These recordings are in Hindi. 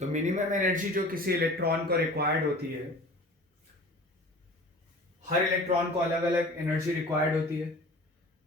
तो मिनिमम एनर्जी जो किसी इलेक्ट्रॉन को रिक्वायर्ड होती है, हर इलेक्ट्रॉन को अलग अलग एनर्जी रिक्वायर्ड होती है,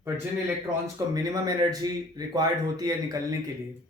पर जिन इलेक्ट्रॉन्स को मिनिमम एनर्जी रिक्वायर्ड होती है निकलने के लिए,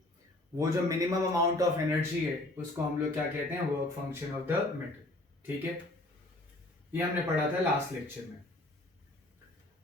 वो जो मिनिमम अमाउंट ऑफ एनर्जी है उसको हम लोग क्या कहते हैं, work function of the metal. ठीक है, ये हमने पढ़ा था लास्ट लेक्चर में।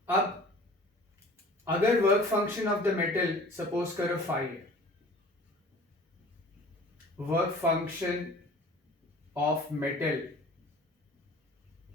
अब अगर work function of the metal suppose करो फाई है, वर्क फंक्शन ऑफ मेटल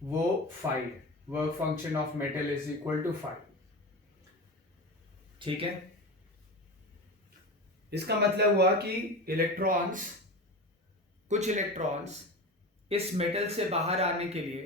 वो फाई है, work function of metal is equal to phi. ठीक है, इसका मतलब हुआ कि इलेक्ट्रॉन्स, कुछ इलेक्ट्रॉन्स इस मेटल से बाहर आने के लिए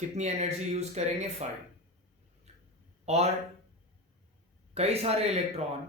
कितनी एनर्जी यूज करेंगे, फाई, और कई सारे इलेक्ट्रॉन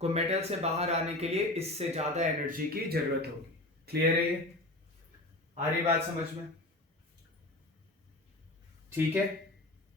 को मेटल से बाहर आने के लिए इससे ज्यादा एनर्जी की जरूरत होगी। क्लियर है ये? आ रही बात समझ में? ठीक है,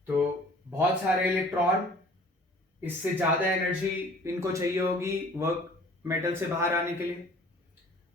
तो बहुत सारे इलेक्ट्रॉन, इससे ज्यादा एनर्जी इनको चाहिए होगी वर्क मेटल से बाहर आने के लिए,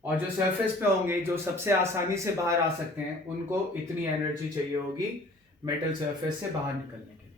और जो सरफेस पे होंगे, जो सबसे आसानी से बाहर आ सकते हैं, उनको इतनी एनर्जी चाहिए होगी मेटल सरफेस से बाहर निकलने के लिए।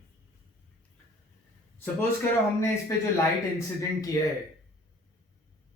सपोज करो हमने इस पे जो लाइट इंसिडेंट किया है,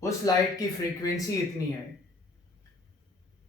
उस लाइट की फ्रीक्वेंसी इतनी है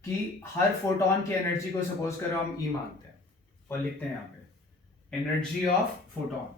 कि हर फोटोन की एनर्जी को सपोज करो हम ई मानते हैं और लिखते हैं यहां पे energy of photon,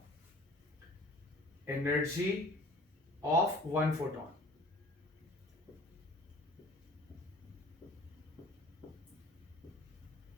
energy of one photon.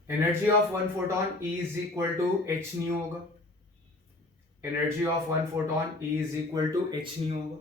Energy of one photon E is equal to H nu होगा। Energy of one photon E is equal to H nu होगा,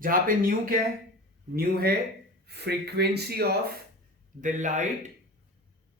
जहां पे न्यू क्या है, न्यू है frequency of the light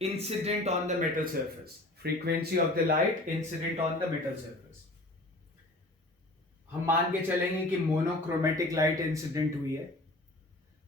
incident on the metal surface, frequency of the light incident on the metal surface. हम मान के चलेंगे कि मोनोक्रोमेटिक लाइट इंसिडेंट हुई है।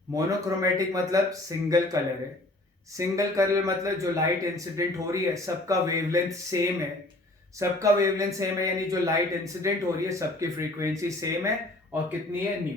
मोनोक्रोमेटिक मतलब सिंगल कलर है, सिंगल कलर मतलब जो लाइट इंसिडेंट हो रही है सबका वेवलेंथ सेम है, सबका वेवलेंथ सेम है, यानी जो लाइट इंसिडेंट हो रही है सबकी फ्रीक्वेंसी सेम है, और कितनी है, new.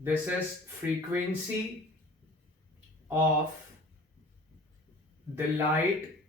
This is frequency of the light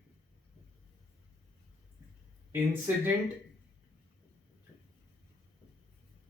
incident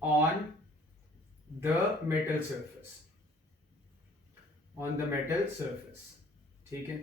on the metal surface, on the metal surface। ठीक है,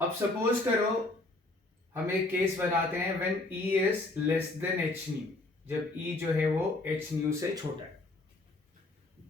अब सपोज करो हम एक केस बनाते हैं when E is less than h nu, जब E जो है वो h nu से छोटा है,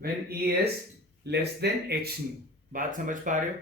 when E is less than h nu। बात समझ पा रहे हो?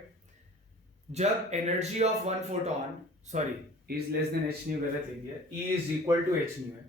जब energy of one photon, sorry E is less than h nu गलत लिख दिया, E is equal to h nu है,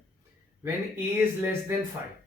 when E is less than 5,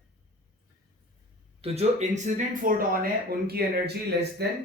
तो जो इंसिडेंट फोटोन है उनकी एनर्जी लेस देन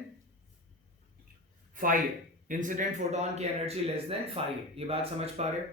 5 है, इंसिडेंट फोटोन की एनर्जी लेस देन 5 है। ये बात समझ पा रहे हो?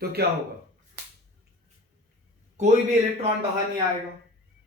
तो क्या होगा, कोई भी इलेक्ट्रॉन बाहर नहीं आएगा,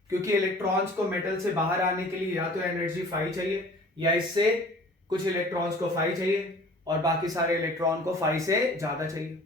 क्योंकि इलेक्ट्रॉन्स को मेटल से बाहर आने के लिए या तो एनर्जी 5 चाहिए, या इससे कुछ इलेक्ट्रॉन्स को 5 चाहिए और बाकी सारे इलेक्ट्रॉन को 5 से ज्यादा चाहिए।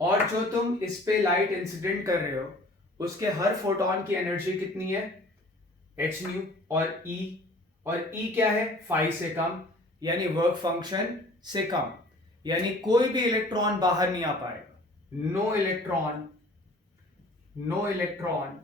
और जो तुम इस पे लाइट इंसिडेंट कर रहे हो उसके हर फोटोन की एनर्जी कितनी है, एच न्यू, और ई क्या है, 5 से कम, यानी वर्क फंक्शन से कम, यानी कोई भी इलेक्ट्रॉन बाहर नहीं आ पाएगा। No electron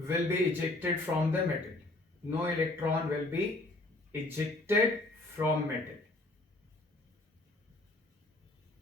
will be ejected from the metal, no electron will be ejected from metal।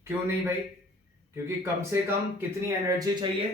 क्यों नहीं भाई? क्योंकि कम से कम कितनी एनर्जी चाहिए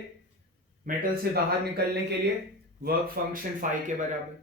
मेटल से बाहर निकलने के लिए, वर्क फंक्शन 5 के बराबर।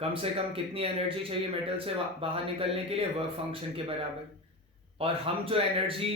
कम से कम कितनी एनर्जी चाहिए मेटल से बाहर निकलने के लिए, वर्क फंक्शन के बराबर। और हम जो एनर्जी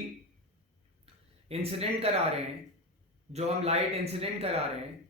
इंसिडेंट करा रहे हैं, जो हम लाइट इंसिडेंट करा रहे हैं,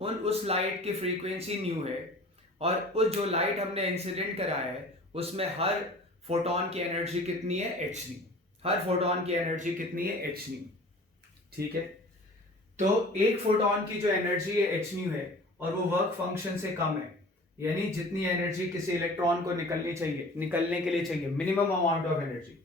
उस लाइट की फ्रीक्वेंसी न्यू है, और उस जो लाइट हमने इंसिडेंट कराया है उसमें हर फोटोन की एनर्जी कितनी है, एच न्यू, हर फोटोन की एनर्जी कितनी है, एच न्यू। ठीक है, तो एक फोटोन की जो एनर्जी है एच न्यू है और वो वर्क फंक्शन से कम है, यानी जितनी एनर्जी किसी इलेक्ट्रॉन को निकलने के लिए चाहिए, मिनिमम अमाउंट ऑफ एनर्जी,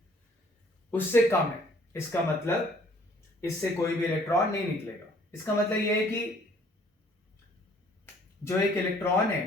उससे कम है। इसका मतलब इससे कोई भी इलेक्ट्रॉन नहीं निकलेगा। इसका मतलब यह है कि जो एक इलेक्ट्रॉन है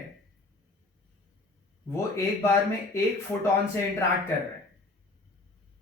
वो एक बार में एक फोटोन से इंटरेक्ट कर रहा है।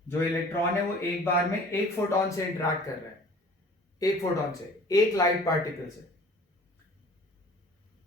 जो इलेक्ट्रॉन है वो एक बार में एक फोटोन से इंटरेक्ट कर रहा है, एक फोटोन से, एक लाइट पार्टिकल से।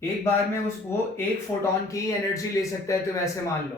एक बार में वो एक फोटोन की एनर्जी ले सकता है, तो वैसे मान लो,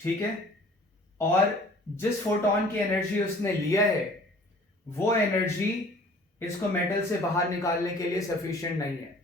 ठीक है। और जिस फोटोन की एनर्जी उसने लिया है वो एनर्जी इसको मेटल से बाहर निकालने के लिए सफिशिएंट नहीं है,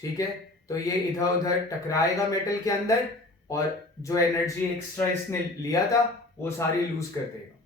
ठीक है। तो ये इधर उधर टकराएगा मेटल के अंदर, और जो एनर्जी एक्स्ट्रा इसने लिया था वो सारी लूज कर देगा।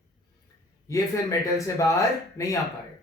ये फिर मेटल से बाहर नहीं आ पाएगा,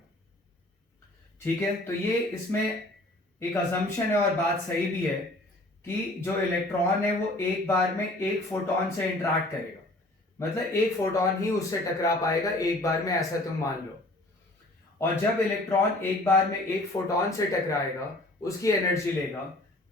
ठीक है। तो ये इसमें एक असम्पशन है, और बात सही भी है, कि जो इलेक्ट्रॉन है वो एक बार में एक फोटोन से इंटरेक्ट करेगा, मतलब एक फोटोन ही उससे टकरा पाएगा एक बार में, ऐसा तुम मान लो। और जब इलेक्ट्रॉन एक बार में एक फोटोन से टकराएगा उसकी एनर्जी लेगा,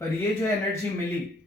पर ये जो एनर्जी मिली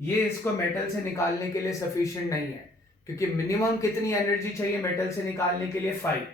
ये इसको मेटल से निकालने के लिए सफिशिएंट नहीं है, क्योंकि मिनिमम कितनी एनर्जी चाहिए मेटल से निकालने के लिए? 5।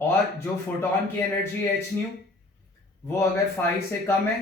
और जो फोटोन की एनर्जी है h न्यू, वो अगर 5 से कम है,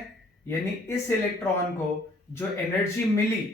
यानी इस इलेक्ट्रॉन को जो एनर्जी मिली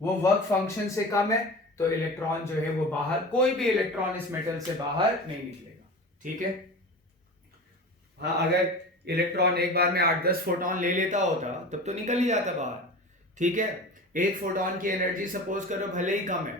वो वर्क फंक्शन से कम है, तो इलेक्ट्रॉन जो है वो बाहर, कोई भी इलेक्ट्रॉन इस मेटल से बाहर नहीं निकलेगा, ठीक है। हाँ, अगर इलेक्ट्रॉन एक बार में 8-10 फोटोन ले लेता होता तब तो निकल ही जाता बाहर, ठीक है। एक फोटोन की एनर्जी सपोज करो भले ही कम है,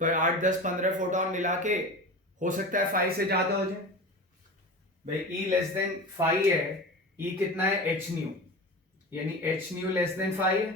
पर 8-10-15 फोटोन मिला के हो सकता है 5 से ज्यादा हो जाए। भाई E लेस देन 5 है, E कितना है? h न्यू, यानी h न्यू लेस देन 5 है।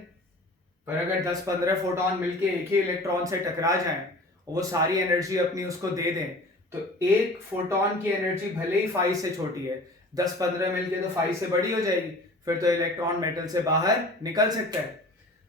पर अगर 10-15 फोटोन मिलके एक ही इलेक्ट्रॉन से टकरा जाएं और वो सारी एनर्जी अपनी उसको दे दें, तो एक फोटोन की एनर्जी भले ही 5 से छोटी है, 10-15 मिलके तो 5 से बड़ी हो जाएगी, फिर तो इलेक्ट्रॉन मेटल से बाहर निकल सकता है।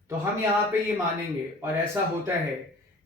तो हम यहाँ पे ये मानेंगे, और ऐसा होता है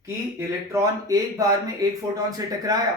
कि इलेक्ट्रॉन एक बार में एक फोटोन से टकराया,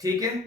ठीक है,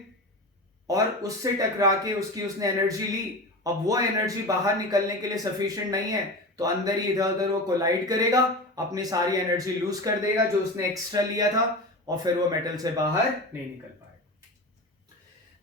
और उससे टकरा के उसने एनर्जी ली। अब वो एनर्जी बाहर निकलने के लिए सफिशिएंट नहीं है, तो अंदर ही इधर उधर वो कोलाइड करेगा, अपनी सारी एनर्जी लूज कर देगा जो उसने एक्स्ट्रा लिया था, और फिर वो मेटल से बाहर नहीं निकल पाएगा।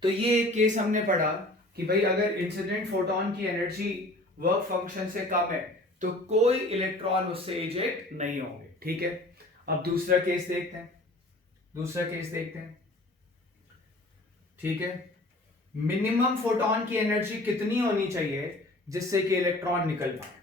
तो ये एक केस हमने पढ़ा कि भाई अगर इंसिडेंट फोटोन की एनर्जी वर्क फंक्शन से कम है तो कोई इलेक्ट्रॉन उससे इजेक्ट नहीं होंगे, ठीक है। अब दूसरा केस देखते हैं, ठीक है। मिनिमम फोटोन की एनर्जी कितनी होनी चाहिए जिससे कि इलेक्ट्रॉन निकल पाए?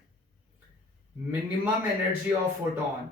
Minimum energy of photon,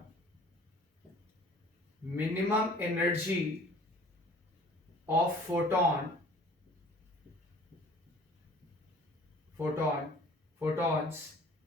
photons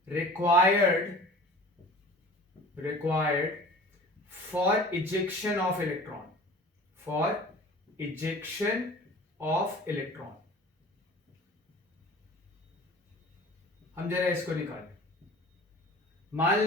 required for ejection of electron, हम जरा इसको निकालें। मान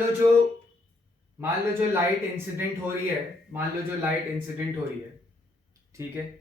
लो जो लाइट इंसिडेंट हो रही है, ठीक है,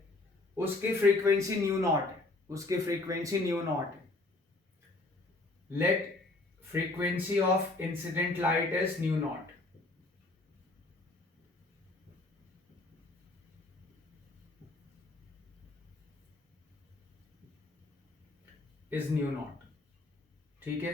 उसकी फ्रीक्वेंसी न्यू नॉट है, let frequency of incident light is nu naught, ठीक है।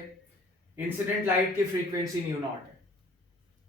इंसिडेंट लाइट की फ्रीक्वेंसी न्यू नॉट है,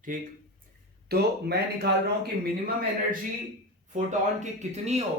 ठीक। तो मैं निकाल रहा हूं कि मिनिमम एनर्जी फोटोन की कितनी हो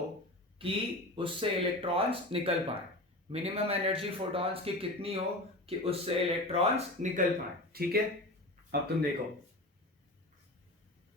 कि उससे इलेक्ट्रॉन्स निकल पाए, मिनिमम एनर्जी फोटॉन्स की कितनी हो कि उससे इलेक्ट्रॉन्स निकल पाए, ठीक है। अब तुम देखो,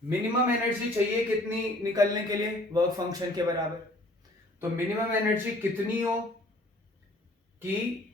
मिनिमम एनर्जी चाहिए कितनी निकलने के लिए? वर्क फंक्शन के बराबर। तो मिनिमम एनर्जी कितनी हो कि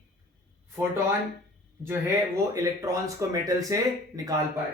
फोटोन जो है वो इलेक्ट्रॉन्स को मेटल से निकाल पाए?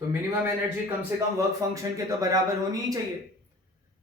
तो मिनिमम एनर्जी कम से कम वर्क फंक्शन के तो बराबर होनी ही चाहिए,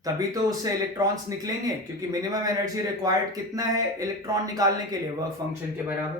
तभी तो उससे इलेक्ट्रॉन्स निकलेंगे, क्योंकि मिनिमम एनर्जी रिक्वायर्ड कितना है इलेक्ट्रॉन निकालने के लिए? वर्क फंक्शन के बराबर।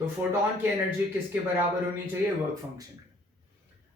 तो फोटोन की एनर्जी किसके बराबर होनी चाहिए? वर्क फंक्शन के।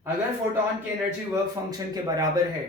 अगर फोटोन की एनर्जी वर्क फंक्शन के बराबर है,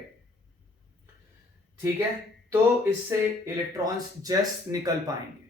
ठीक है, तो इससे इलेक्ट्रॉन्स जस्ट निकल पाएंगे,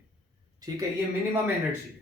ठीक है। ये मिनिमम एनर्जी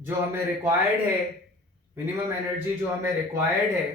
जो हमें रिक्वायर्ड है,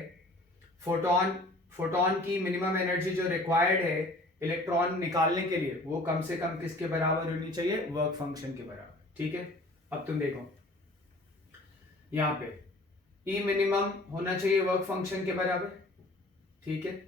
फोटोन की मिनिमम एनर्जी जो रिक्वायर्ड है इलेक्ट्रॉन निकालने के लिए, वो कम से कम किसके बराबर होनी चाहिए? वर्क फंक्शन के बराबर, ठीक है। अब तुम देखो यहां पे ई मिनिमम होना चाहिए वर्क फंक्शन के बराबर, ठीक है।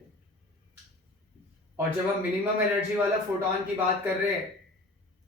और जब हम मिनिमम एनर्जी वाला फोटोन की बात कर रहे हैं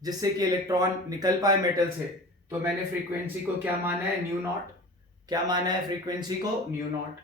जिससे कि इलेक्ट्रॉन निकल पाए मेटल से, तो मैंने फ्रीक्वेंसी को क्या माना है, न्यू नॉट। क्या माना है फ्रीक्वेंसी को, न्यू नॉट।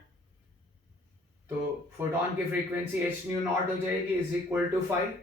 तो फोटोन की फ्रीक्वेंसी एच न्यू नॉट हो जाएगी इज इक्वल टू 5,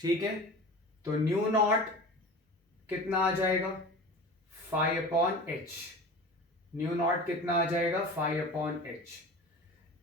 ठीक है। तो न्यू नॉट कितना आ जाएगा, 5/h। न्यू नॉट कितना आ जाएगा, 5/h।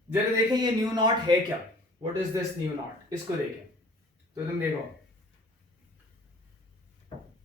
जरा देखें ये न्यू नॉट है क्या, what is this new not, इसको देखें। तो तुम देखो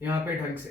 यहां पे ढंग से,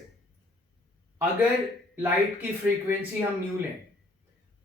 अगर लाइट की फ्रीक्वेंसी हम न्यू लें,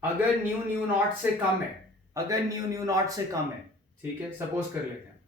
अगर न्यू न्यू नॉट से कम है, अगर न्यू न्यू नॉट से कम है, ठीक है, सपोज कर लेते हैं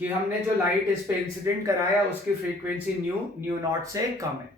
कि हमने जो लाइट इस पे इंसिडेंट कराया उसकी फ्रीक्वेंसी न्यू न्यू नॉट से कम है,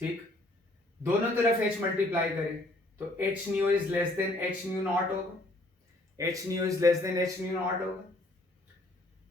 ठीक। दोनों तरफ h मल्टीप्लाई करें तो h new is less then h new not होगा, h new is less then h new not होगा।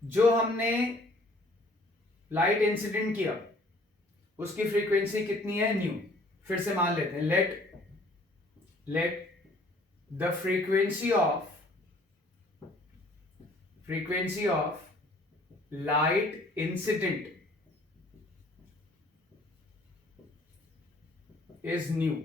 जो हमने लाइट इंसिडेंट किया उसकी फ्रीक्वेंसी कितनी है, न्यू। फिर से मान लेते हैं, let the frequency of light incident is new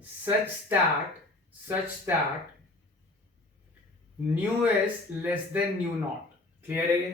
such that new is less than new not। Clear है ये,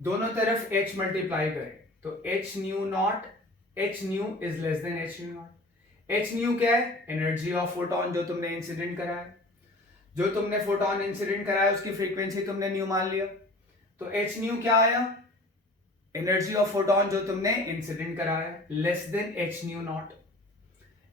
दोनों तरफ h मल्टीप्लाई करें तो h new not, h new is less then h new not. h new क्या है, एनर्जी ऑफ फोटोन जो तुमने इंसिडेंट कराया, जो तुमने फोटोन इंसिडेंट कराया उसकी फ्रीक्वेंसी तुमने न्यू मान लिया, तो h न्यू क्या आया, एनर्जी ऑफ फोटोन जो तुमने इंसिडेंट कराया, less than h new not.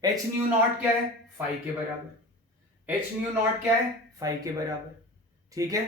h new not क्या है, 5 के बराबर। h न्यू नॉट क्या है, 5 के बराबर, ठीक है।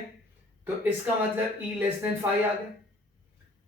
तो इसका मतलब E लेस देन 5 आ गया,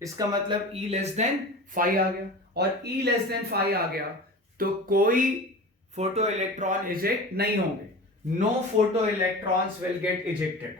इसका मतलब E लेस देन 5 आ गया, और E लेस देन 5 आ गया तो कोई फोटो इलेक्ट्रॉन इजेक्ट नहीं होंगे, no photo electrons will get ejected,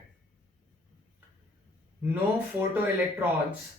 no photo electrons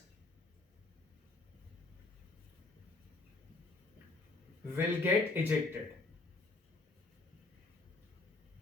will get ejected।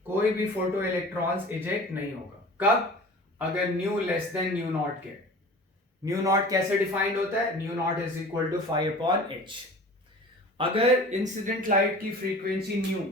कोई भी फोटो इलेक्ट्रॉन्स इजेक्ट नहीं होगा, कब, अगर nu less than nu naught के। न्यू नॉट कैसे डिफाइंड होता है, nu naught is equal to 5/h। अगर इंसिडेंट लाइट की फ्रीक्वेंसी न्यू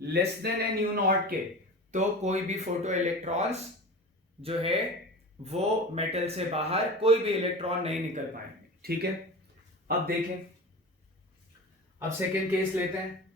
लेस देन है न्यू नॉट के, तो कोई भी फोटो इलेक्ट्रॉन्स जो है वो मेटल से बाहर कोई भी इलेक्ट्रॉन नहीं निकल पाएंगे, ठीक है। अब देखें, अब सेकेंड केस लेते हैं।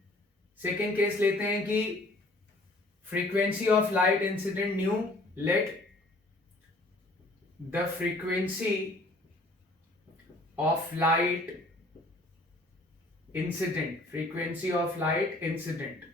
सेकेंड केस लेते हैं कि frequency of light incident new, let the frequency of light incident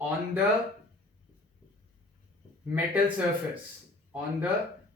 on the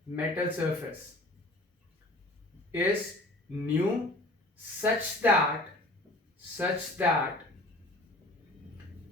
metal surface is new such that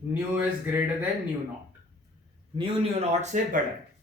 new is greater than new not, new new not से बड़ा है।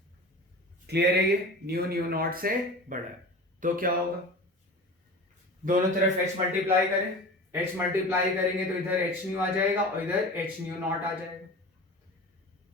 क्लियर है ये, new new not से बड़ा है, तो क्या होगा, दोनों तरफ h मल्टीप्लाई करें, h मल्टीप्लाई करेंगे तो इधर h न्यू आ जाएगा और इधर h न्यू नॉट आ जाएगा।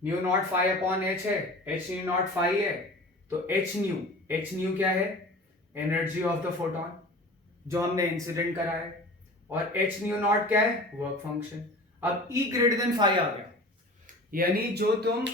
न्यू नॉट 5/h है, h न्यू नॉट 5 है, तो h न्यू क्या है, एनर्जी ऑफ द फोटोन जो हमने इंसिडेंट कराया है, और h न्यू नॉट क्या है, वर्क फंक्शन। अब E ग्रेटर देन 5 आ गया, यानी जो तुम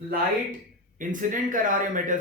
लाइट इंसिडेंट करा रहे हो मेटल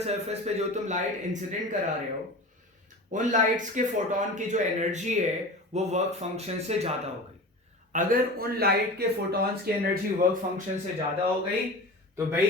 सरफेस पे जो तुम लाइट इंसिडेंट करा रहे हो, उन लाइट्स के फोटोन की जो एनर्जी है वो वर्क फंक्शन से ज्यादा हो गई। अगर उन लाइट के फोटॉन्स की एनर्जी वर्क फंक्शन से ज्यादा हो गई तो भाई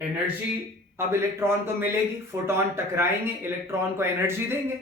एनर्जी अब इलेक्ट्रॉन को मिलेगी, फोटॉन टकराएंगे, इलेक्ट्रॉन को एनर्जी देंगे,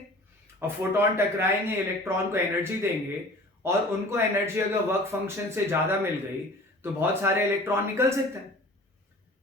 और फोटॉन टकराएंगे, इलेक्ट्रॉन को एनर्जी देंगे, और उनको एनर्जी अगर वर्क फंक्शन से ज्यादा मिल गई तो बहुत सारे इलेक्ट्रॉन निकल सकते हैं,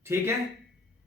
ठीक है।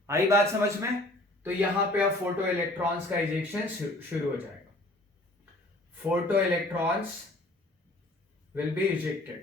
आई बात समझ में, तो यहां पे अब फोटो इलेक्ट्रॉन्स का इजेक्शन शुरू हो जाएगा। Photo electrons will be ejected,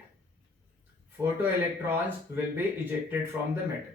photoelectrons will be ejected from the metal,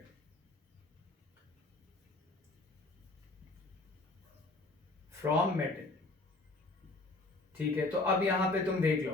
ठीक है। तो अब यहां पे तुम देख लो,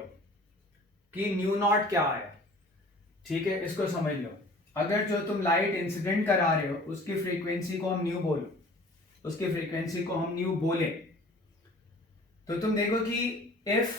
कि न्यू नॉट क्या है। ठीक है, इसको समझ लो। अगर जो तुम लाइट इंसिडेंट करा रहे हो उसकी फ्रीक्वेंसी को हम न्यू बोलो, उसकी फ्रीक्वेंसी को हम न्यू बोले, तो तुम देखो कि इफ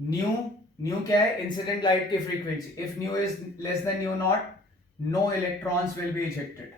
न्यू, न्यू क्या है, इंसिडेंट लाइट की frequency, if nu is less than nu naught, no electrons will be ejected,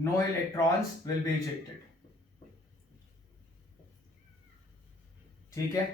no electrons will be ejected. ठीक है।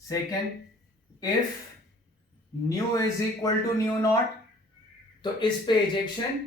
Second, if nu is equal to nu naught, तो इस पे इजेक्शन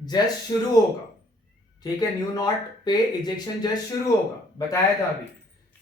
जस्ट शुरू होगा। ठीक है, न्यू नॉट पे इजेक्शन जस्ट शुरू होगा, बताया था अभी।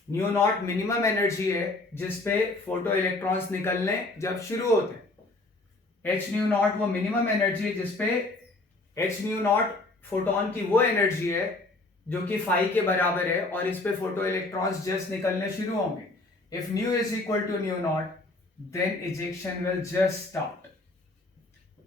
न्यू नॉट मिनिमम एनर्जी है जिस पे फोटो इलेक्ट्रॉन्स निकलने जब शुरू होते हैं। एच न्यू नॉट वो मिनिमम एनर्जी है जिस पे एच न्यू नॉट फोटोन की वो एनर्जी है जो कि फाई के बराबर है, और इस पे फोटो इलेक्ट्रॉन्स जस्ट निकलने शुरू होंगे। If nu is equal to nu naught, then ejection will just start,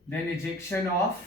then ejection of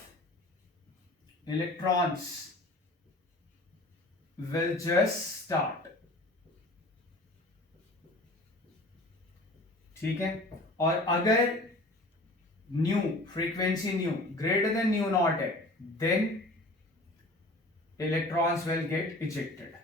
electrons will just start। ठीक है, और अगर new frequency new greater than nu naught है, then electrons will get ejected,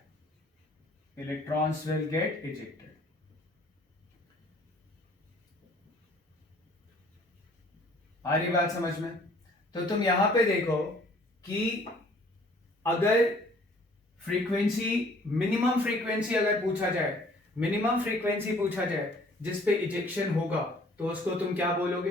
electrons will get ejected। आ रही बात समझ में? तो तुम यहां पे देखो कि अगर फ्रीक्वेंसी, मिनिमम फ्रीक्वेंसी अगर पूछा जाए, मिनिमम फ्रीक्वेंसी पूछा जाए जिस पे इजेक्शन होगा, तो उसको तुम क्या बोलोगे?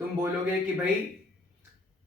तुम बोलोगे कि भाई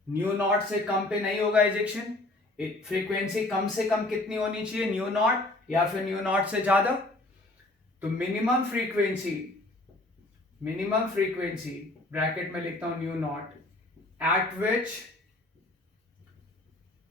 न्यू नॉट से कम पे नहीं होगा इजेक्शन, फ्रीक्वेंसी कम से कम कितनी होनी चाहिए, न्यू नॉट या फिर न्यू नॉट से ज्यादा। तो minimum frequency, minimum frequency bracket में लिखता हूं new not, eight which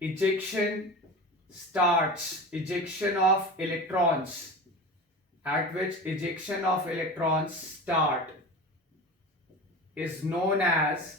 ejection starts, ejection of electrons, at which ejection of electrons start is known as,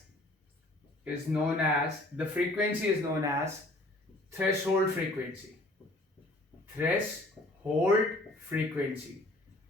the frequency is known as threshold frequency, threshold frequency।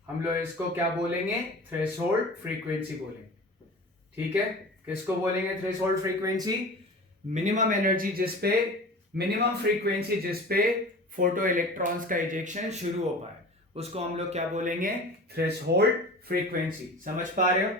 हम लोग इसको क्या बोलेंगे? थ्रेशोल्ड फ्रीक्वेंसी बोलेंगे। ठीक है, किसको बोलेंगे थ्रेशोल्ड फ्रीक्वेंसी? मिनिमम एनर्जी जिस पे, मिनिमम फ्रीक्वेंसी जिस पे फोटो इलेक्ट्रॉन्स का इजेक्शन शुरू हो पाए, उसको हम लोग क्या बोलेंगे? Threshold frequency. समझ पा रहे हो?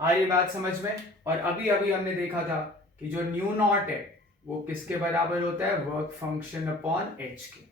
आ रही बात समझ में? और अभी अभी हमने देखा था कि जो न्यू नॉट है वो किसके बराबर होता है? वर्क फंक्शन अपॉन एच के।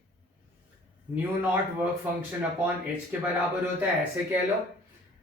Nu not work function upon H के बराबर होता है, ऐसे कह लो,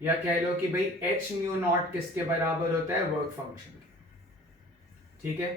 या कह लो कि भाई एच न्यू नॉट किसके बराबर होता है? वर्क फंक्शन के। ठीक है,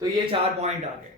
तो ये 4 पॉइंट आ गए।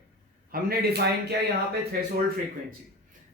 हमने डिफाइन किया यहाँ पे थ्रेशोल्ड फ्रीक्वेंसी।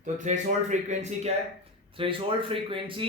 तो थ्रेशोल्ड फ्रीक्वेंसी क्या है? Threshold frequency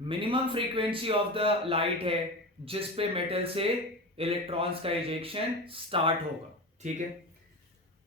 minimum frequency of the light है जिस पे मेटल से इलेक्ट्रॉन्स का इजेक्शन स्टार्ट होगा। ठीक है,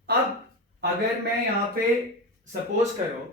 अब अगर मैं यहाँ पे सपोज करो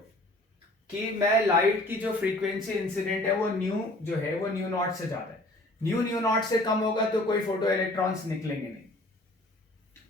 कि मैं लाइट की जो फ्रीक्वेंसी इंसिडेंट है वो न्यू जो है वो न्यू नॉट से ज्यादा है, न्यू नॉट से कम होगा तो कोई फोटो इलेक्ट्रॉन्स निकलेंगे नहीं।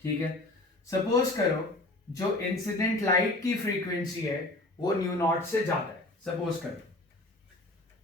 ठीक है, सपोज करो जो इंसिडेंट लाइट की फ्रीक्वेंसी है वो न्यू नॉट से ज्यादा है, सपोज करो,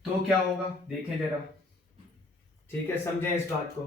तो क्या होगा देखें जरा। ठीक है, समझें इस बात को।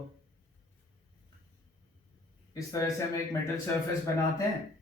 इस तरह से हम एक मेटल सरफेस बनाते हैं,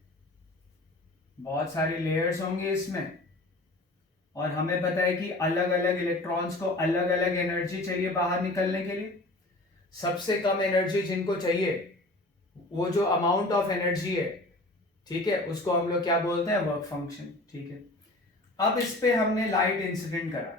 बहुत सारी लेयर्स होंगी इसमें, और हमें पता है कि अलग अलग इलेक्ट्रॉन्स को अलग अलग एनर्जी चाहिए बाहर निकलने के लिए। सबसे कम एनर्जी जिनको चाहिए, वो जो अमाउंट ऑफ एनर्जी है, ठीक है, उसको हम लोग क्या बोलते हैं? Work function. ठीक है, अब इस पे हमने लाइट इंसिडेंट करा,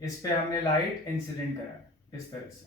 इस पे हमने लाइट इंसिडेंट करा, इस तरह से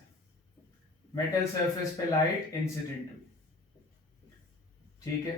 मेटल सरफेस पे लाइट इंसिडेंट हुई। ठीक है,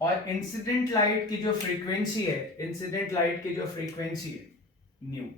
और इंसिडेंट लाइट की जो फ्रीक्वेंसी है, इंसिडेंट लाइट की जो फ्रीक्वेंसी है nu,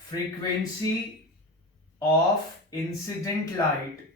frequency of incident light,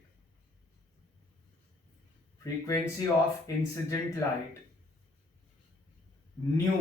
frequency of incident light nu,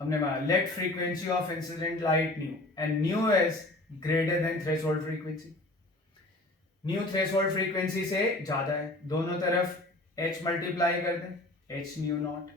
हमने माना let frequency of incident light nu, and nu is greater than threshold frequency. Nu threshold frequency से ज्यादा है, दोनों तरफ h मल्टीप्लाई कर दें, h न्यू नॉट,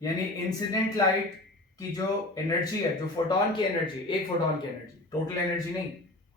यानी इंसिडेंट लाइट की जो एनर्जी है, जो फोटोन की एनर्जी, एक फोटोन की एनर्जी, टोटल एनर्जी नहीं,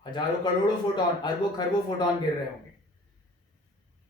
हजारों करोड़ों फोटोन, अरबों खरबों फोटोन गिर रहे होंगे,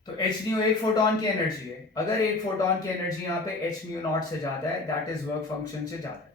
तो एच न्यू एक फोटोन की एनर्जी है। अगर एक फोटोन की एनर्जी यहाँ पे एच म्यू नॉट से ज्यादा है, दैट इज वर्क फंक्शन से ज्यादा है।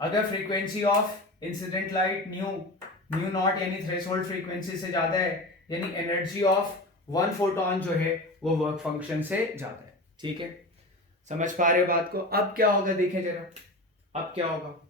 अगर frequency of incident light new not यानी थ्रेशोल्ड फ्रीक्वेंसी से ज्यादा है, यानी एनर्जी ऑफ वन फोटोन जो है वो वर्क फंक्शन से ज्यादा है। ठीक है, समझ पा रहे हो बात को? अब क्या होगा देखें जरा, अब क्या होगा।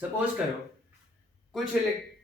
सपोज करो कुछ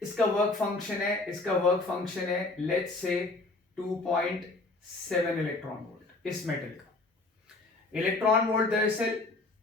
इसका वर्क फंक्शन है, इसका वर्क फंक्शन है लेट्स से 2.7 इलेक्ट्रॉन वोल्ट इस मेटल का। इलेक्ट्रॉन वोल्ट दरअसल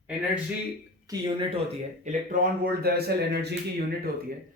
एनर्जी की यूनिट होती है, इलेक्ट्रॉन वोल्ट दरअसल एनर्जी की यूनिट होती है,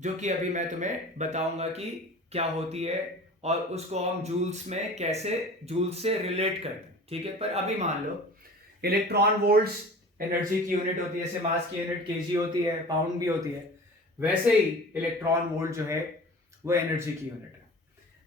जो कि अभी मैं तुम्हें बताऊंगा कि क्या होती है और उसको हम जूल्स में कैसे जूल्स से रिलेट करते हैं। ठीक है, पर अभी मान लो इलेक्ट्रॉन वोल्ट्स एनर्जी की यूनिट होती है, जैसे मास की यूनिट केजी होती है, पाउंड भी होती है, वैसे ही इलेक्ट्रॉन वोल्ट जो है वो एनर्जी की यूनिट है।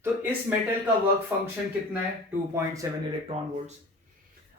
तो इस मेटल का वर्क फंक्शन कितना है? 2.7 इलेक्ट्रॉन वोल्ट्स।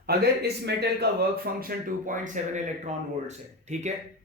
अगर इस मेटल का वर्क फंक्शन 2.7 इलेक्ट्रॉन वोल्ट्स है, ठीक है,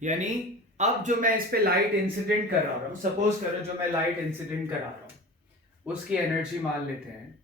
यानी अब जो मैं इस पे लाइट इंसिडेंट करा रहा हूं, सपोज करो जो मैं लाइट इंसिडेंट करा रहा हूं उसकी एनर्जी मान लेते हैं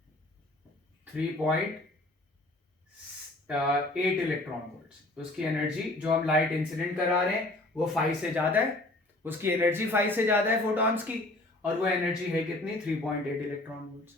3.8 इलेक्ट्रॉन वोल्ट्स। उसकी एनर्जी जो हम लाइट इंसिडेंट करा रहे हैं वो 5 से ज्यादा है, उसकी एनर्जी 5 से ज्यादा है फोटॉन्स की, और वो एनर्जी है कितनी? 3.8 इलेक्ट्रॉन वोल्ट्स।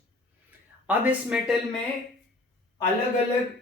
अब इस मेटल में अलग अलग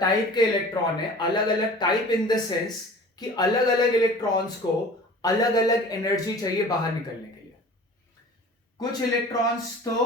टाइप के इलेक्ट्रॉन है, अलग अलग टाइप इन द सेंस कि अलग अलग इलेक्ट्रॉन्स को अलग अलग एनर्जी चाहिए बाहर निकलने के लिए। कुछ इलेक्ट्रॉन्स तो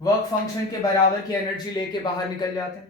वर्क फंक्शन के बराबर की एनर्जी लेके बाहर निकल जाते हैं,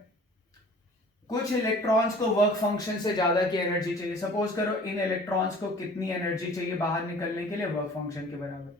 कुछ इलेक्ट्रॉन्स को वर्क फंक्शन से ज्यादा की एनर्जी चाहिए। सपोज करो इन इलेक्ट्रॉन्स को कितनी एनर्जी चाहिए बाहर निकलने के लिए? वर्क फंक्शन के बराबर।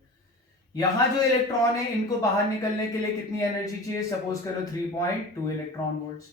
यहां जो इलेक्ट्रॉन है इनको बाहर निकलने के लिए कितनी एनर्जी चाहिए? सपोज करो 3.2 इलेक्ट्रॉन वोल्ट्स।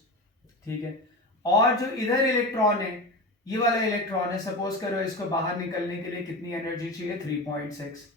ठीक है, और जो इधर इलेक्ट्रॉन है, ये वाला इलेक्ट्रॉन है, सपोज करो इसको बाहर निकलने के लिए कितनी एनर्जी चाहिए? 3.6।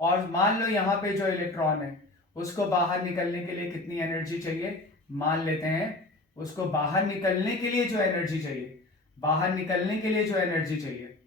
और मान लो यहां पे जो इलेक्ट्रॉन है उसको बाहर निकलने के लिए कितनी एनर्जी चाहिए? मान लेते हैं उसको बाहर निकलने के लिए जो एनर्जी चाहिए, बाहर निकलने के लिए जो एनर्जी चाहिए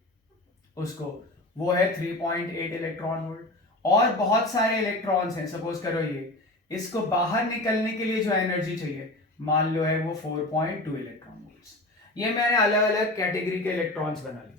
उसको, वो है 3.8 इलेक्ट्रॉन वोल्ट। और बहुत सारे इलेक्ट्रॉन्स हैं, सपोज करो ये, इसको बाहर निकलने के लिए जो एनर्जी चाहिए मान लो है वो 4.2 इलेक्ट्रॉन वोल्ट्स। ये मैंने अलग अलग कैटेगरी के इलेक्ट्रॉन्स बना लिए।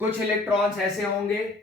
कुछ इलेक्ट्रॉन्स ऐसे होंगे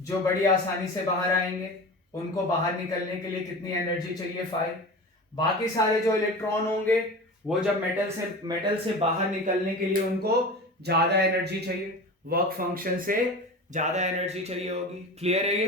जो बड़ी आसानी से बाहर आएंगे, उनको बाहर निकलने के लिए कितनी एनर्जी चाहिए? 5। बाकी सारे जो इलेक्ट्रॉन होंगे वो जब मेटल से बाहर निकलने के लिए उनको ज्यादा एनर्जी चाहिए, वर्क फंक्शन से ज्यादा एनर्जी चाहिए होगी। क्लियर है ये?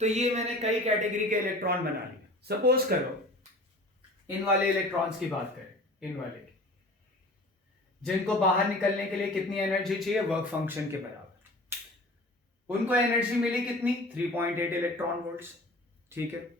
तो ये मैंने कई कैटेगरी के इलेक्ट्रॉन बना लिए। सपोज करो इन वाले इलेक्ट्रॉन्स की बात करें, इन वाले की, जिनको बाहर निकलने के लिए कितनी एनर्जी चाहिए? वर्क फंक्शन के बराबर। उनको एनर्जी मिली कितनी? 3.8 इलेक्ट्रॉन वोल्ट्स। ठीक है,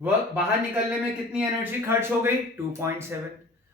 वर्क बाहर निकलने में कितनी एनर्जी खर्च हो गई? 2.7।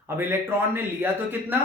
अब इलेक्ट्रॉन ने लिया तो कितना?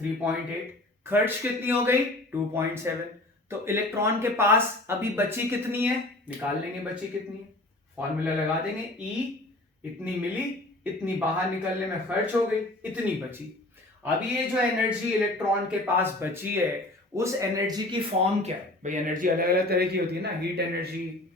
3.8, खर्च कितनी हो गई? 2.7। तो इलेक्ट्रॉन के पास अभी बची कितनी है? निकाल लेंगे बची कितनी है, फॉर्मूला लगा देंगे, E इतनी मिली, इतनी बाहर निकलने में खर्च हो गई, इतनी बची। अब ये जो एनर्जी इलेक्ट्रॉन के पास बची है उस एनर्जी की फॉर्म क्या है? भाई एनर्जी अलग अलग तरह की होती है ना, हीट एनर्जी,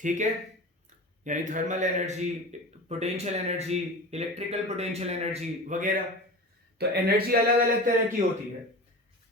ठीक है, यानी thermal energy, potential energy, electrical potential energy वगैरह। तो एनर्जी अलग अलग तरह की होती है।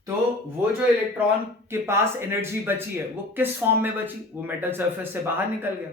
तो वो जो इलेक्ट्रॉन के पास एनर्जी बची है वो किस फॉर्म में बची? वो मेटल सरफेस से बाहर निकल गया,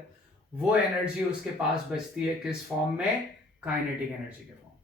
वो एनर्जी उसके पास बचती है किस फॉर्म में? काइनेटिक एनर्जी के फॉर्म में।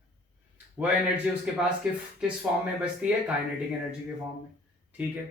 वो एनर्जी उसके पास किस फॉर्म में बचती है? काइनेटिक एनर्जी के फॉर्म में। ठीक है,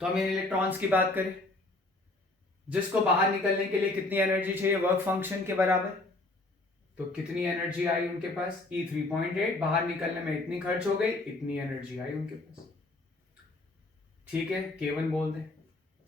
तो हम इन इलेक्ट्रॉन्स की बात करें, जिसको बाहर निकलने के लिए कितनी एनर्जी चाहिए? वर्क फंक्शन के बराबर। तो कितनी एनर्जी आई उनके पास? E 3.8, बाहर निकलने में इतनी खर्च हो गई, इतनी एनर्जी आई उनके पास। ठीक है, K1 बोल दें।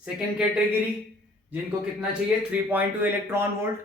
सेकेंड कैटेगरी, जिनको कितना चाहिए? 3.2 इलेक्ट्रॉन वोल्ट,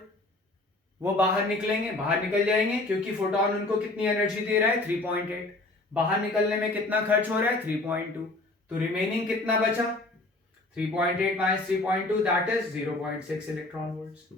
वो बाहर निकलेंगे, बाहर निकल जाएंगे, क्योंकि फोटोन उनको कितनी एनर्जी दे रहा है? 3.8। बाहर निकलने में कितना खर्च हो रहा है? 3.2। तो रिमेनिंग कितना बचा? 3.8 minus 3.2 that is 0.6 electron volts.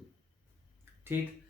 ठीक,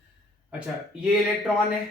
अच्छा ये इलेक्ट्रॉन है,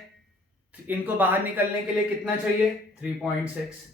इनको बाहर निकलने के लिए कितना चाहिए 3.6,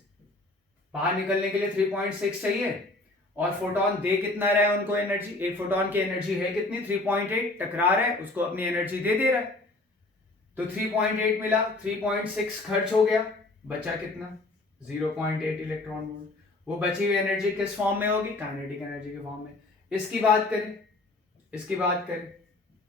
बाहर निकलने के लिए 3.6 चाहिए, और फोटोन दे कितना रहा है उनको एनर्जी, एक फोटोन की एनर्जी है कितनी 3.8, टकरा रहा है उसको अपनी एनर्जी दे रहा है, तो 3.8 मिला, 3.6 खर्च हो गया, बचा कितना 0.8 इलेक्ट्रॉन वोल्ट। वो बची हुई एनर्जी किस फॉर्म में होगी, काइनेटिक एनर्जी के फॉर्म में। इसकी बात करें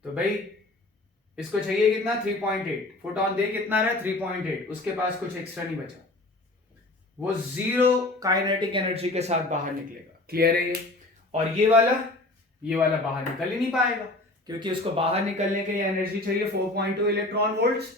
तो भाई इसको चाहिए कितना 3.8, फोटोन दे कितना रहा 3.8, उसके पास कुछ एक्स्ट्रा नहीं बचा, वो जीरो काइनेटिक एनर्जी के साथ बाहर निकलेगा। क्लियर है ये? और ये वाला बाहर निकल ही नहीं पाएगा, क्योंकि उसको बाहर निकलने के लिए एनर्जी चाहिए 4.2 इलेक्ट्रॉन वोल्ट्स,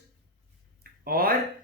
और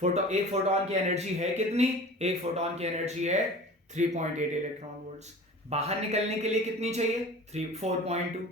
एक फोटोन की एनर्जी है कितनी, एक फोटोन की एनर्जी है 3.8 इलेक्ट्रॉन वोल्ट्स, बाहर निकलने के लिए कितनी चाहिए 4.2,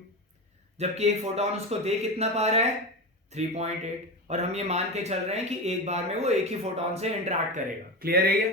जबकि एक फोटोन उसको दे कितना पा रहा है 3.8, और हम ये मान के चल रहे हैं कि एक बार में वो एक ही फोटोन से इंटरेक्ट करेगा। क्लियर है ये?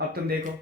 अब तुम देखो,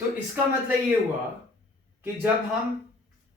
तो इसका मतलब ये हुआ कि जब हम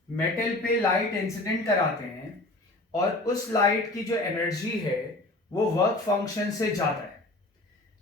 मेटल पे लाइट इंसिडेंट कराते हैं और उस लाइट की जो एनर्जी है वो वर्क फंक्शन से ज्यादा है,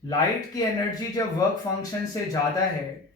लाइट की एनर्जी जब वर्क फंक्शन से ज्यादा है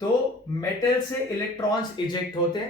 तो मेटल से इलेक्ट्रॉन्स इजेक्ट होते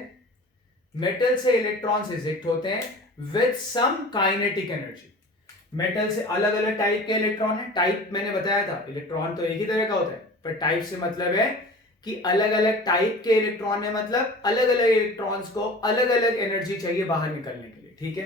हैं, with some kinetic energy. Metal से अलग अलग टाइप के इलेक्ट्रॉन है, टाइप मैंने बताया था, इलेक्ट्रॉन तो एक ही तरह का होता है, पर टाइप से मतलब है कि अलग अलग टाइप के इलेक्ट्रॉन है, मतलब अलग अलग इलेक्ट्रॉन्स को अलग अलग एनर्जी चाहिए बाहर निकलने के लिए। ठीक है,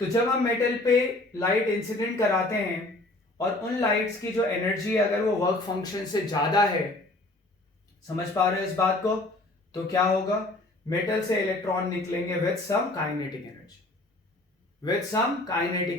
तो जब हम मेटल पे लाइट इंसिडेंट कराते हैं और उन लाइट्स की जो एनर्जी है अगर वो वर्क फंक्शन से ज्यादा है, समझ पा रहे हो इस बात को, तो क्या होगा, मेटल से इलेक्ट्रॉन निकलेंगे विद सम काइनेटिक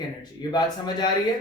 एनर्जी, ये बात समझ आ रही है?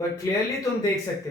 पर क्लियरली तुम देख सकते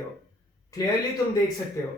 हो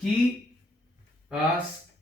कि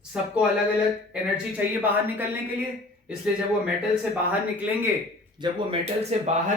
सबको अलग अलग एनर्जी चाहिए बाहर निकलने के लिए, इसलिए जब वो मेटल से बाहर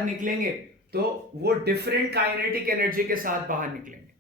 निकलेंगे तो वो डिफरेंट काइनेटिक एनर्जी के साथ बाहर निकलेंगे।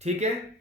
ठीक है,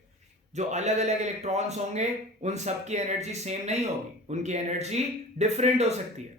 जो अलग अलग इलेक्ट्रॉन्स होंगे उन सबकी एनर्जी सेम नहीं होगी, उनकी एनर्जी डिफरेंट हो सकती है।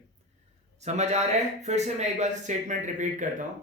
समझ आ रहा है? फिर से मैं एक बार स्टेटमेंट रिपीट करता हूं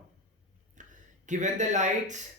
कि when the lights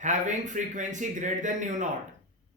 having frequency greater than nu not,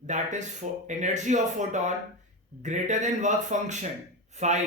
that is energy of photon greater than work function phi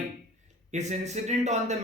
is incident on the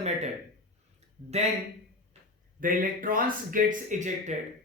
metal, then the electrons gets ejected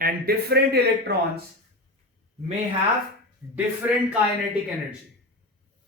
and different electrons may have different kinetic energy.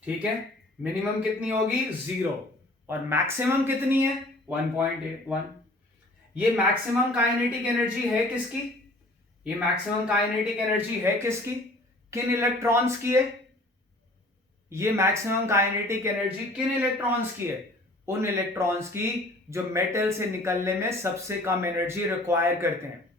ठीक है, मिनिमम कितनी होगी 0 और मैक्सिमम कितनी है 1.81। ये मैक्सिमम काइनेटिक एनर्जी है किसकी, किन इलेक्ट्रॉन्स की है, ये मैक्सिमम काइनेटिक एनर्जी किन इलेक्ट्रॉन्स की है, उन इलेक्ट्रॉन्स की जो मेटल से निकलने में सबसे कम एनर्जी रिक्वायर करते हैं,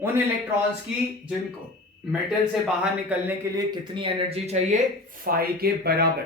उन इलेक्ट्रॉन्स की जिनको मेटल से बाहर निकलने के लिए कितनी एनर्जी चाहिए फाई के बराबर।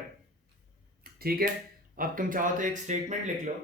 ठीक है, अब तुम चाहो तो एक स्टेटमेंट लिख लो,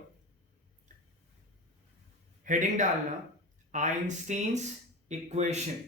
हेडिंग डालना Einstein's equation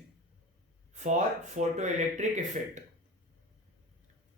for photoelectric effect,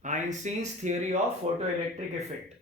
Einstein's theory of photoelectric effect.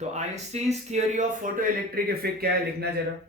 तो Einstein's theory of photoelectric effect क्या है, लिखना जरा।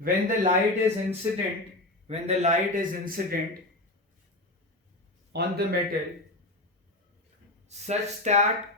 when the light is incident on the metal such that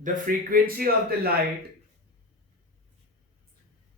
the frequency of the light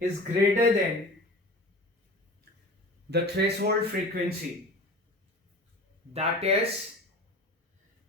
is greater than the threshold frequency, that is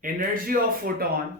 energy of photon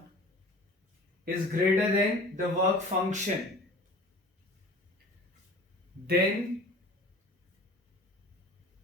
is greater than the work function, then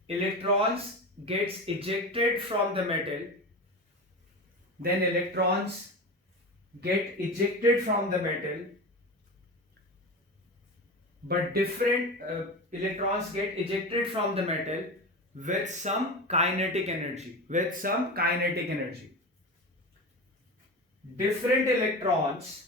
electrons gets ejected from the metal, but different electrons get ejected from the metal with some kinetic energy, different electrons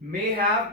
may have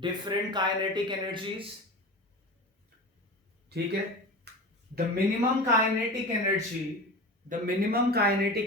different kinetic energies, ठीक है, the minimum kinetic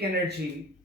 energy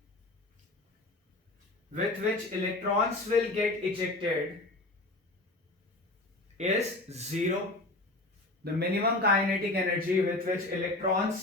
with which electrons will get ejected is zero. The minimum kinetic energy with which electrons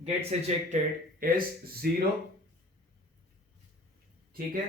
gets ejected is zero. ठीक है,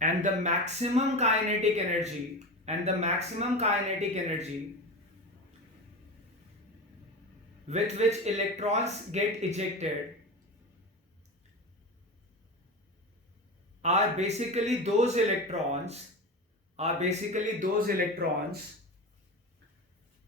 and the maximum kinetic energy with which electrons get ejected are basically those electrons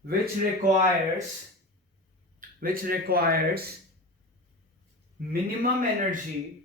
which requires minimum energy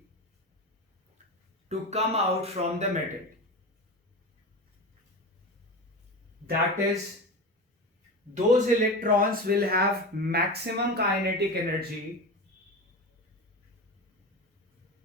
to come out from the metal. That is, those electrons will have maximum kinetic energy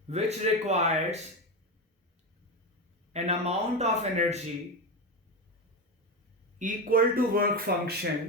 which requires an amount of energy equal to work function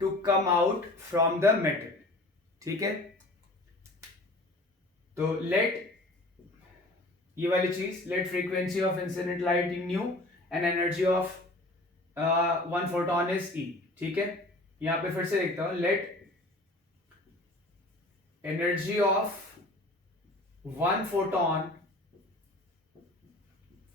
to come out from the metal. ठीक है, तो ये वाली चीज, let frequency of incident light in nu and energy of 1 photon is E. ठीक है, यहां पे फिर से देखता हूं, let energy of 1 photon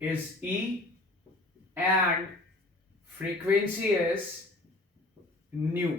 is E and frequency is nu.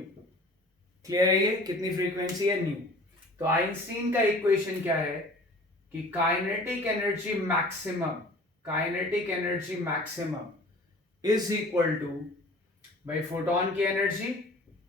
Clear है ये कितनी फ्रीक्वेंसी है? न्यू. तो आइंस्टीन का इक्वेशन क्या है कि kinetic energy maximum is equal to भाई फोटोन की एनर्जी,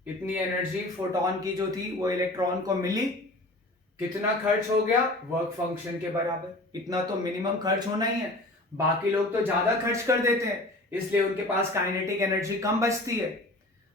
इतनी एनर्जी फोटोन की जो थी वो इलेक्ट्रॉन को मिली, कितना खर्च हो गया? वर्क फंक्शन के बराबर. इतना तो मिनिमम खर्च होना ही है, बाकी लोग तो ज्यादा खर्च कर देते हैं, इसलिए उनके पास काइनेटिक एनर्जी कम बचती है.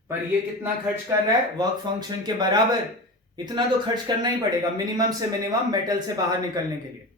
पर ये कितना खर्च कर रहा है? वर्क फंक्शन के बराबर. इतना तो खर्च करना ही पड़ेगा मिनिमम से मिनिमम मेटल से बाहर निकलने के लिए.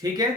ठीक है,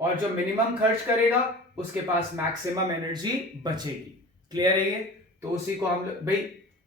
और जो मिनिमम खर्च करेगा उसके पास मैक्सिमम एनर्जी बचेगी. क्लियर है ये? तो उसी को हम लोग, भाई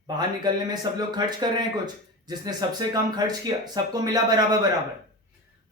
बाहर निकलने में सब लोग खर्च कर रहे हैं कुछ, जिसने सबसे कम खर्च किया सबको मिला बराबर.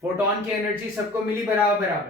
फोटोन की एनर्जी सबको मिली बराबर,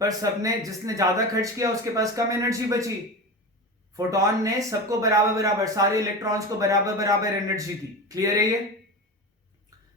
पर सबने, जिसने ज्यादा खर्च किया उसके पास कम एनर्जी बची. फोटोन ने सबको बराबर, सारे इलेक्ट्रॉन्स को बराबर एनर्जी दी. क्लियर है ये?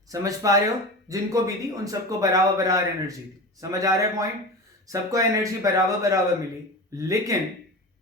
समझ पा रहे हो? जिनको भी दी उन सबको बराबर एनर्जी दी. समझ आ रहा है पॉइंट? सबको एनर्जी बराबर मिली,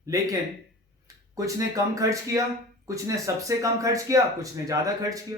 लेकिन कुछ ने कम खर्च किया, कुछ ने सबसे कम खर्च किया, कुछ ने ज्यादा खर्च किया.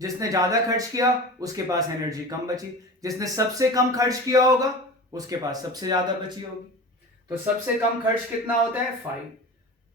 जिसने ज्यादा खर्च किया उसके पास एनर्जी कम बची, जिसने सबसे कम खर्च किया होगा उसके पास सबसे ज्यादा बची होगी. तो सबसे कम खर्च कितना होता है? 5.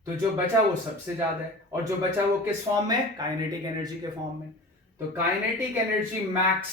तो जो बचा वो सबसे ज्यादा है, और जो बचा वो किस फॉर्म में? काइनेटिक एनर्जी के फॉर्म में. तो काइनेटिक एनर्जी मैक्स,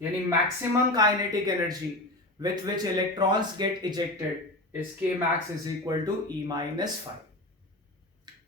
यानी maximum kinetic energy with which electrons get ejected is K max is equal to E minus 5.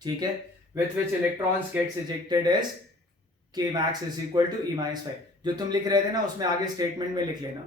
ठीक है, with which electrons gets ejected is K max is equal to E minus 5. जो तुम लिख रहे थे ना उसमें आगे स्टेटमेंट में लिख लेना.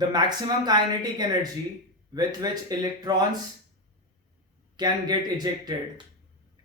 The maximum kinetic energy with which electrons can get ejected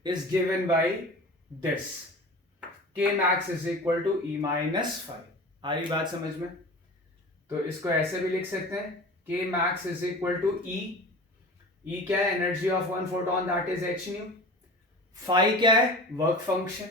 is given by this. K max is equal to E minus 5. आ रही बात समझ में? तो इसको ऐसे भी लिख सकते हैं, K max is equal to E. E क्या है? Energy of 1 photon, that is h nu. Phi क्या है? Work function.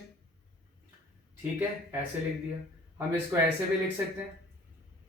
ठीक है, ऐसे लिख दिया. हम इसको ऐसे भी लिख सकते हैं,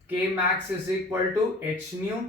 K max is equal to h nu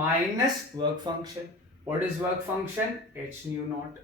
minus work function. What is work function? h nu naught.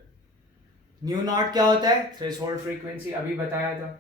New not क्या होता है? थ्रेशोल्ड फ्रीक्वेंसी, अभी बताया था.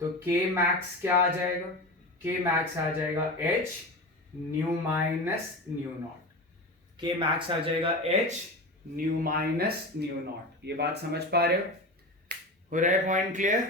तो K max क्या आ जाएगा? K max आ जाएगा h nu minus nu naught. K max आ जाएगा h nu minus nu naught. ये बात समझ पा रहे हो रहा है पॉइंट क्लियर?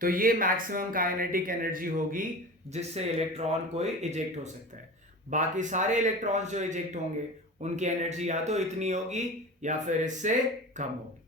तो ये मैक्सिमम काइनेटिक एनर्जी होगी जिससे इलेक्ट्रॉन कोई इजेक्ट हो सकता है. बाकी सारे इलेक्ट्रॉन्स जो इजेक्ट होंगे उनकी एनर्जी या तो इतनी होगी या फिर इससे कम होगी.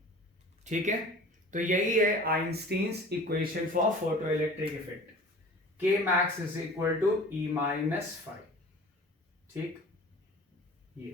ठीक है, तो यही है Einstein's equation for photo electric effect. K max is equal to E minus 5. ठीक, ये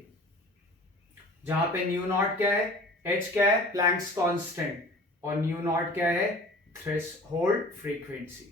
जहां पे न्यू नॉट क्या है, एच क्या है, प्लैंक्स कांस्टेंट, और न्यू नॉट क्या है, थ्रेशोल्ड फ्रीक्वेंसी।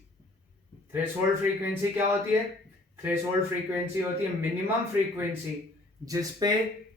थ्रेशोल्ड फ्रीक्वेंसी क्या होती है, थ्रेशोल्ड फ्रीक्वेंसी होती है मिनिमम फ्रीक्वेंसी जिसपे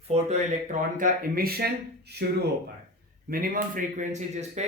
फोटो इलेक्ट्रॉन का इमिशन शुरू हो पाए, मिनिमम फ्रीक्वेंसी जिसपे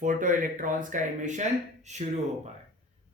फोटो इलेक्ट्रॉन्स का इमिशन शुरू हो पाए।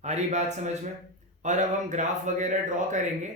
आ रही बात समझ में? और अब हम ग्राफ वगैरह ड्रॉ करेंगे,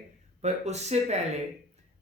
पर उससे पहले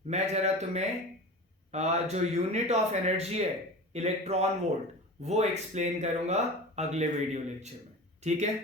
मैं जरा तुम्हें जो यूनिट ऑफ एनर्जी है इलेक्ट्रॉन वोल्ट वो एक्सप्लेन करूंगा अगले वीडियो लेक्चर में, ठीक है?